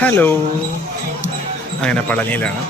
Hello. അങ്ങനെ പളനിയിലാണ്.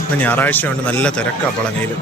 ഇന്ന് ഞായറാഴ്ച കൊണ്ട് നല്ല തിരക്കാണ് പളനിയിൽ.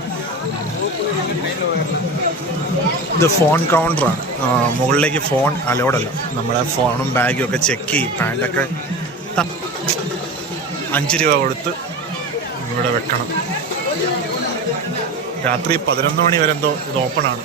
ഇത് ഫോൺ കൗണ്ടറാണ്. മുകളിലേക്ക് ഫോൺ അലോഡല്ല. നമ്മളെ ഫോണും ബാഗും ഒക്കെ ചെക്ക് ചെയ്യും. പാൻറ്റൊക്കെ 5 രൂപ കൊടുത്ത് ഇവിടെ വെക്കണം. രാത്രി 11 മണി വരെ എന്തോ ഇത് ഓപ്പണാണ്.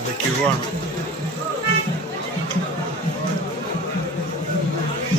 ഇത് ക്യൂ ആണ്.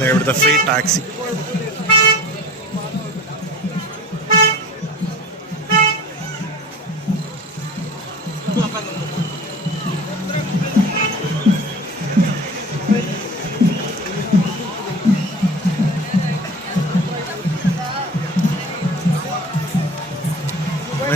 ഇവിടുത്തെ ഫ്രീ ടാക്സി.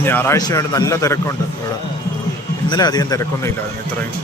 ഞായറാഴ്ചയായിട്ട് നല്ല തിരക്കുണ്ട് ഇവിടെ. ഇന്നലെ അധികം തിരക്കൊന്നും ഇല്ലായിരുന്നു. ഇത്രയും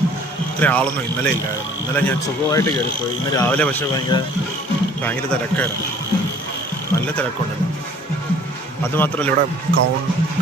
ആളൊന്നും ഇന്നലെ ഇല്ലായിരുന്നു. ഇന്നലെ ഞാൻ സുഖമായിട്ട് കയറിപ്പോയി. ഇന്ന് രാവിലെ പക്ഷേ ഭയങ്കര തിരക്കായിരുന്നു. നല്ല തിരക്കുണ്ടല്ലോ. അതുമാത്രമല്ല, ഇവിടെ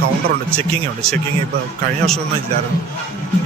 കൗണ്ടറുണ്ട്, ചെക്കിങ് ഉണ്ട്. ചെക്കിങ് ഇപ്പോൾ കഴിഞ്ഞ വർഷമൊന്നും ഇല്ലായിരുന്നു.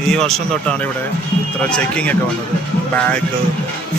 ഈ വർഷം തൊട്ടാണ് ഇവിടെ ഇത്ര ചെക്കിങ് ഒക്കെ വന്നത്. ബാഗ്,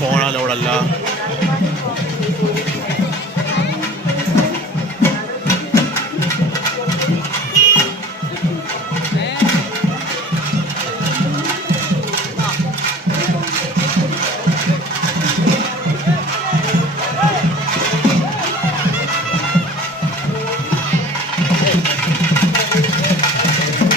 ഫോൺ അലോഡല്ല.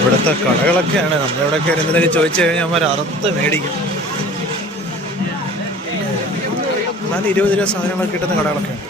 ഇവിടുത്തെ കടകളൊക്കെയാണ്. നമ്മളിവിടെയൊക്കെ എന്തെങ്കിലും ചോദിച്ചു കഴിഞ്ഞാൽ അവർ അറുത്ത് മേടിക്കും. എന്നാലും 20 രൂപ സാധനങ്ങളൊക്കെ കിട്ടുന്ന കടകളൊക്കെയാണ്.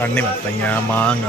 തണ്ണിമത്തങ്ങ, മാങ്ങ,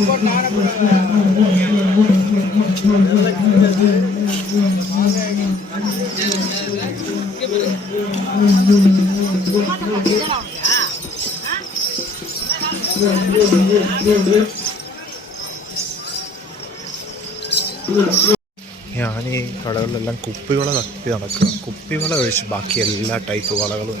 ഞാൻ ഈ കടകളിലെല്ലാം കുപ്പിവള തപ്പി നടക്കുക. കുപ്പിവള ഒഴിച്ച് ബാക്കി എല്ലാ ടൈപ്പ് വളകളും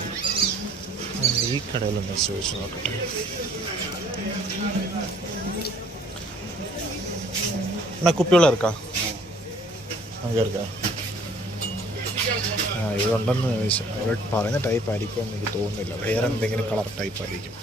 ഈ കടയിലൊന്ന് ചോദിച്ചു നോക്കട്ടെ. എന്നാ കുപ്പിവള ഇറക്കാം. ഇറക്കാം. ഇവിടെ ഉണ്ടെന്ന് ചോദിച്ചാൽ ഇവിടെ പറയുന്ന ടൈപ്പ് ആയിരിക്കും എന്ന് എനിക്ക് തോന്നുന്നില്ല. വേറെ എന്തെങ്കിലും കളർ ടൈപ്പ് ആയിരിക്കും.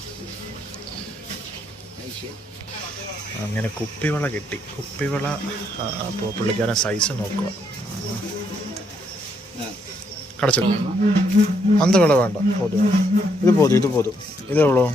അങ്ങനെ കുപ്പിവള കിട്ടി. കുപ്പിവള അപ്പോൾ പുള്ളിക്കാരൻ സൈസ് നോക്കുക. കടച്ചു. അന്ത വിള വേണ്ട. ഇത് പോതും. ഇത് എവ്വളോ?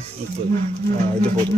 ഇത് പോതും.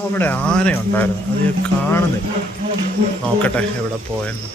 അവിടെ ആനയുണ്ടായിരുന്നു. അത് കാണുന്നില്ല. നോക്കട്ടെ എവിടെ പോയെന്ന്.